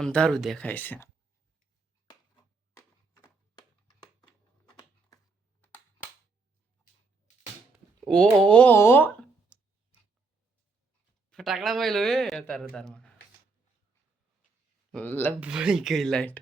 અંધારું દેખાય છે. ઓ ફટાકડા ભાઈ લો એ તારમાં લબડી ગઈ લાઈટ.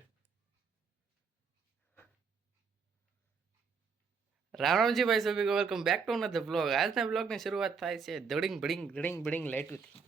રામજી ભાઈ સભી કો welcome back to another blog. આજના બ્લોગની શરૂઆત થાય છે ધડિંગ ભડિંગ ધડિંગ ભડિંગ લાઈટથી.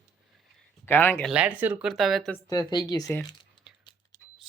કારણ કે લાઈટ શરૂ કરતા વેત જ થઈ ગઈ છે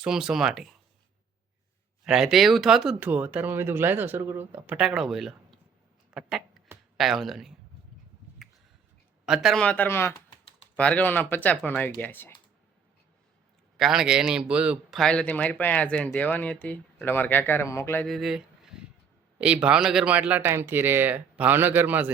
સુમસુમાટી. રાતે એવું થતું જ થયું. અત્યારે મેં કીધું લાઈ દો શરૂ કરું ફટાકડા બોલો ફટાક કાંઈ વાંધો નહીં. અત્યારમાં ભાર્ગવના 50 ફોન આવી ગયા છે. કારણ કે એની બધું ફાઇલ હતી મારી પાસે આજે દેવાની હતી એટલે મારા કાકાએ મોકલાવી દીધી. એ ભાવનગરમાં એટલા ટાઈમથી રહે ભાવનગરમાં જ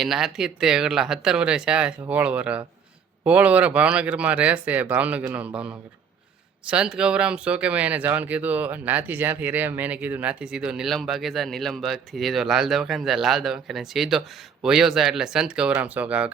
એનાથી તે એટલા 17 વર્ષ છે 16 વર્ષ ભાવનગરમાં રહેશે. ભાવનગરનો ભાવનગર સંત ગૌરામ શો કે મેં એને જવાનું કીધું. નાથી જ્યાંથી રહે મેં એને કીધું નાથી સીધો નીલમબાગે જાય, નીલમબાગથી સીધો લાલ દવાખાને જાય, લાલ દવાખાને સીધો વયો જાય એટલે સંત ગૌરામ શોક આવે.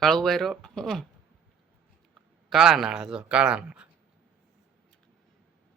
કાળુભાઈ રો કાળા નાળા જો કાળા નાળા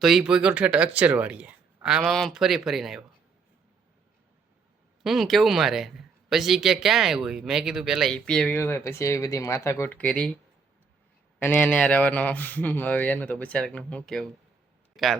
તો એ પોઈગો ઠેઠ અક્ષરવાળીએ આમ ફરીને આવ્યો. કેવું મારે પછી કે ક્યાં આવ્યું? મેં કીધું પેલા ઈપીએ હોય પછી એવી બધી માથાકોટ કરી અને એને રહેવાનો. હવે એનું તો બિચારાને શું કેવું. કાલ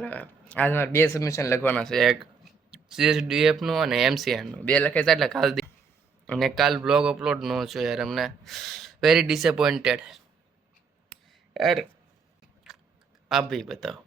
આજ મારે 2 સબમિશન લખવાના છે. એક CSDF નું અને MCN નું 2 લખે છે એટલે કાલ અને કાલ બ્લોગ અપલોડ ન છો યાર. અમને વેરી ડિસઅપોઇન્ટેડ यार. आप भी बताओ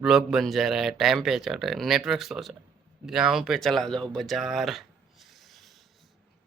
ब्लॉग बन जा रहा है टाइम पे चल रहा है नेटवर्क स्लो है गाँव पे चला जाओ बाजार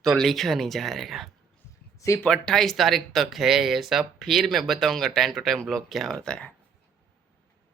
तो लिखा नहीं जाएगा. सिर्फ 28 तारीख तक है ये सब. फिर मैं बताऊंगा टाइम टू टाइम ब्लॉग क्या होता है.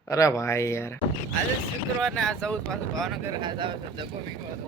अरे भाई यार आज शुक्रवार ने आज जाऊँ पास भावनगर आज આવે છે ધક્કો મીકો હતો.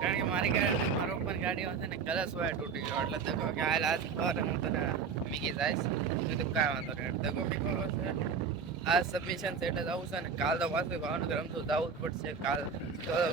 કારણ કે મારી ગાડી મારો પણ ગાડી છે ને કલસ વાય તૂટી ગયો એટલે ધક્કો કે હાલ આજ સવારે હું તને મીકી જઈશ. કીધું કાંઈ વાંધો નહીં ધક્કો મીકો છે. આ સબમિશન છે એટલે જવું છે ને કાલ તો પાછું ભાવનગર આમ તો જવું જ પડશે.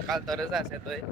કાલ તો રજા છે તોય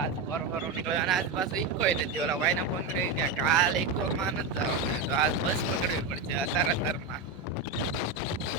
આજ ફરો નીકળ્યો અને આજ પાછું ઈકો નથી. ઓલા ભાઈને ફોન કરી ત્યાં કાલ ઈકોમાં નથી જવાનું તો આજ બસ પકડવી પડશે અત્યારમાં.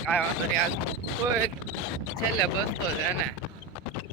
કાંઈ વાંધો નહીં આજ કોઈ છેલ્લે બસ તો છે ને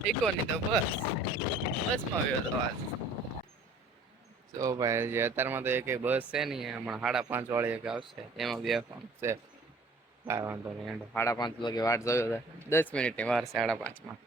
ઈકોની તો બસમાં ગયો હતો આજ. તો ભાઈ અત્યારમાં તો એક બસ છે નહીં હમણાં 5:30 વાળી એક આવશે એમાં બેસવાનું છે. કાંઈ વાંધો નહીં 5:30 લગી વાટ જોયો 10 મિનિટની વાર છે 5:30માં.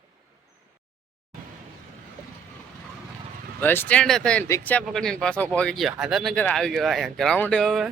બસ સ્ટેન્ડ થઈને રિક્ષા પકડીને પાછો પહોંચી ગયો હાદરનગર આવી ગયો. અહીંયા ગ્રાઉન્ડે હવે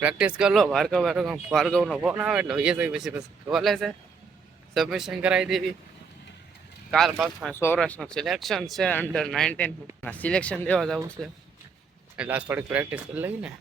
પ્રેક્ટિસ કરી લો. ભાર્ગવનો ફોન આવે એટલે એ પછી કોલેજ છે સબમિશન કરાવી દેવી. કાલ પાછું સૌરાષ્ટ્રનું સિલેક્શન છે અંડર 19 સિલેક્શન દેવા જવું છે એટલે આજ થોડીક પ્રેક્ટિસ કરી લઈ ને.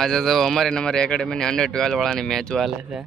આજે તો અમારી એકેડેમીની અંડર 12 વાળાની મેચો હાલે છે.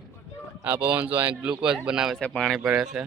આ પવન જો અહીં ગ્લુકોઝ બનાવે છે પાણી ભરે છે.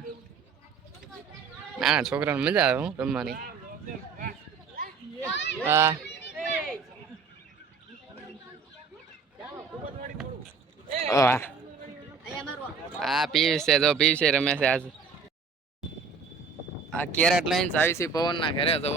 નાના છોકરાને મજા આવે હું રમવાની. હા હા પીયુષ છે તો પીયુષ રમે છે આજ. આ કેરેટ લઈને આવી છે પવન ના ઘરે તો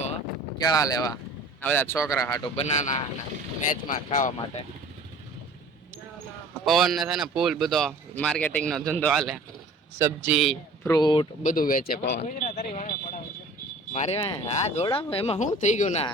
કેળા લેવા આ બધા છોકરા હાટો બનાના મેચમાં ખાવા માટે. પવન ને છે ને ફૂલ બધો માર્કેટિંગ નો ધંધો હાલે. સબ્જી ફ્રૂટ બધું વેચે પવન. મારે હા જોડાવ એમાં શું થઈ ગયું ના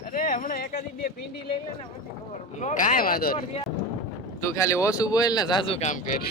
કાંઈ વાંધો નહીં. તું ખાલી ઓછું બોલ ને ઝાઝુ કામ કર.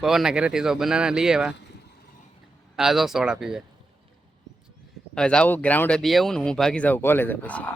પવન ના ઘરેથી જો બનાના લઈ આવ્યા. આ જો સોડા પીવે. હવે જાવું ગ્રાઉન્ડે દઈ આવું ને હું ભાગી જાઉં કોલેજ પછી.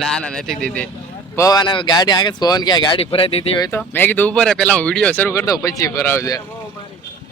ના નથી દીધી પવન. હવે ગાડી આગળ પવન ક્યાં ગાડી ભરાઈ દીધી હોય તો મેં કીધું ઉપર પેલા હું વિડીયો શરૂ કરી દઉં પછી ભરાવજે.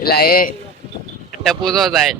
એટલે એ ટપુ તો થાય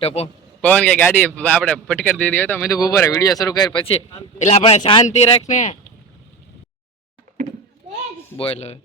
ટપુ પવન કે ગાડી આપણે ફટકર દીધી હોય તો મેં ઉપર વિડીયો શરૂ કરી પછી એટલે આપણે શાંતિ રાખ ને. બોલ હવે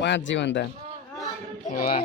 5 જીવનદાન.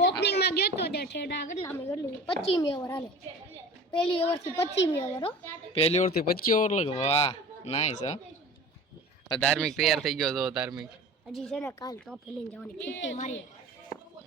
ઓપનિંગ માં ગયો તો તે ઠેડા કેટલા મે કેટલું 25મી ઓવર હાલે. પહેલી ઓવર થી 25મી ઓવર હો. પહેલી ઓવર થી 25 ઓવર લગે. વાહ નાઈસ ધાર્મિક તૈયાર થઈ ગયો છો ધાર્મિક હજી છે ને કાલ ટ્રોફી લઈને જવાની 50 મારી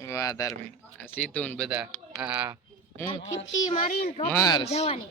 વાહ ધાર્મિક આ સીધું ને બધા હા હું 50 મારીને ટ્રોફી લઈને માર્સ જવાની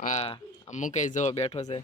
હા મુકેશ જો બેઠો છે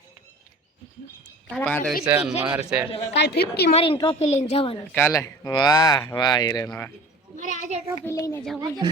કાલ આપણે 35 50 રન છે મારશે ને, કાલ 50 મારીને ટ્રોફી લઈને જવાની કાલે વાહ વાહ હિરેન વાહ મારે આજે ટ્રોફી લઈને જવાની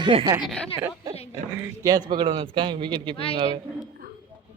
કેચ પકડવાનો છે કાંઈ વિકેટ કીપિંગ આવે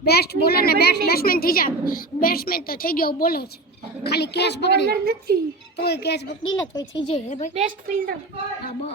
બેસ્ટ બોલર ને બેસ્ટ બેટ્સમેન થઈ જા બેટ્સમેન તો થઈ ગયો બોલર છે ખાલી કેચ પકડી નથી તોય કેચ પકડી લે તોય થઈ જાય હે ભાઈ બેસ્ટ ફિલ્ડર હા બો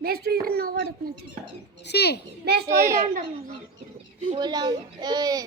બેસ્ટ ફિલ્ડર નો અવોર્ડ નથી છે બેસ્ટ ઓલરાઉન્ડર નો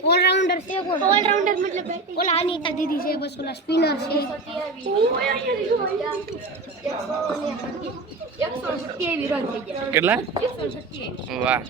ઓલરાઉન્ડર છે ઓલરાઉન્ડર મતલબ ઓલા અનિતા દીદી છે બસ ઓલા સ્પિનર છે કેટલા વાહ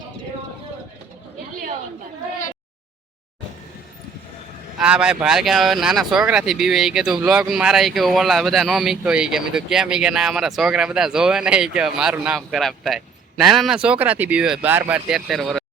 આ ભાઈ ભાર્ગવ નાના છોકરાથી બીવે કે તું બ્લોગ મારા કે ઓલા બધા નો મીકતો કે મેં તો કેમ કે ના અમારા છોકરા બધા જોવે ને કે મારું નામ ખરાબ થાય નાના નાના છોકરાથી બીવે 12 13 વર્ષ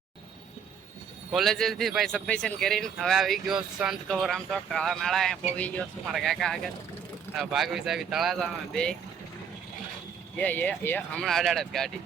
કોલેજ થી ભાઈ સબમિશન કરીને હવે આવી ગયો સંત કવર આમ તો કાળા નાળા એમ પોવી ગયો છું મારા કાકા આગળ ભાગવી સાહેબ તળાજામાં બે એ હમણાં અડાડત ગાડી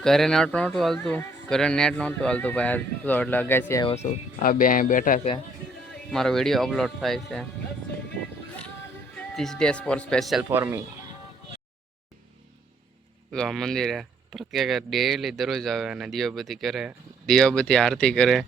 ઘરે નેટ નહોતું હાલતું ઘરે નેટ નહોતું હાલતું ભાઈ તો એટલે અગાસી આવ્યો છું આ બે અહીં બેઠા છે મારો વિડીયો અપલોડ થાય છે these days for special for me તો આ મંદિરે પ્રત્યેક ડેલી દરરોજ આવે અને દીવાબત્તી કરે દીવાબત્તી આરતી કરે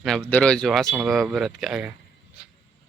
અને દરરોજ વાસણ વ્રત આવે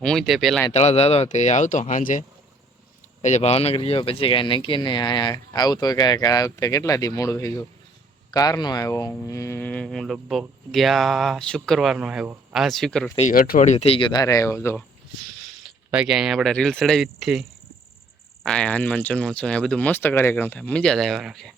હું તે પહેલાં તળાવ જતો હતો એ આવતો સાંજે પછી ભાવનગર ગયો પછી કાંઈ નક્કી નહીં અહીંયા આવતો કાંઈક આ વખતે કેટલા દી મોડું થઈ ગયું કારનો આવ્યો હું લગભગ ગયા શુક્રવારનો આવ્યો આ શુક્રવાર થઈ ગયો અઠવાડિયું થઈ ગયું તારે આવ્યો તો બાકી અહીંયા આપણે રીલ ચડાવી જ થી અહીંયા હનુમાન જન્મોત્સવ એ બધું મસ્ત કાર્યક્રમ થાય મજા જ આવ્યા રાખે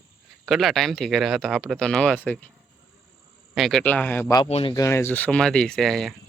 કેટલા ટાઈમથી કર્યા હતા આપણે તો નવા છે અહીંયા કેટલા બાપુની ગણેશ સમાધિ છે અહીંયા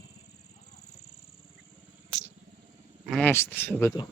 મસ્ત છે બધું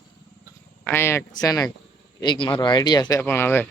અહીંયા છે ને એક મારો આઈડિયા છે પણ હવે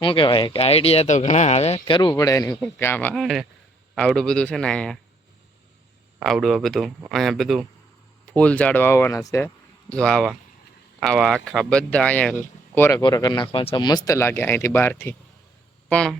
શું કહેવાય કે આઈડિયા તો ઘણા આવે કરવું પડે એની ઉપર કામ આવડું બધું છે ને અહીંયા આવડું આ બધું અહીંયા બધું ફૂલ ઝાડ વાવવાના છે જો આવા આવા આખા બધા અહીંયા કોરે કોરે કરી નાખવાના છે મસ્ત લાગે અહીંથી બહારથી પણ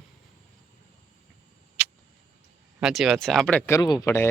સાચી વાત છે આપણે કરવું પડે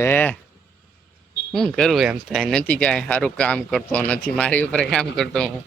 શું કરવું એમ થાય નથી કાંઈ સારું કામ કરતો નથી મારી ઉપર કામ કરતો હું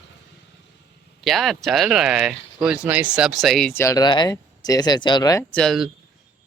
क्या चल रहा है कुछ नहीं सब सही चल रहा है जैसे चल रहा है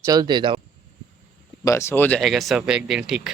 चलते जाओ बस हो जाएगा सब एक दिन ठीक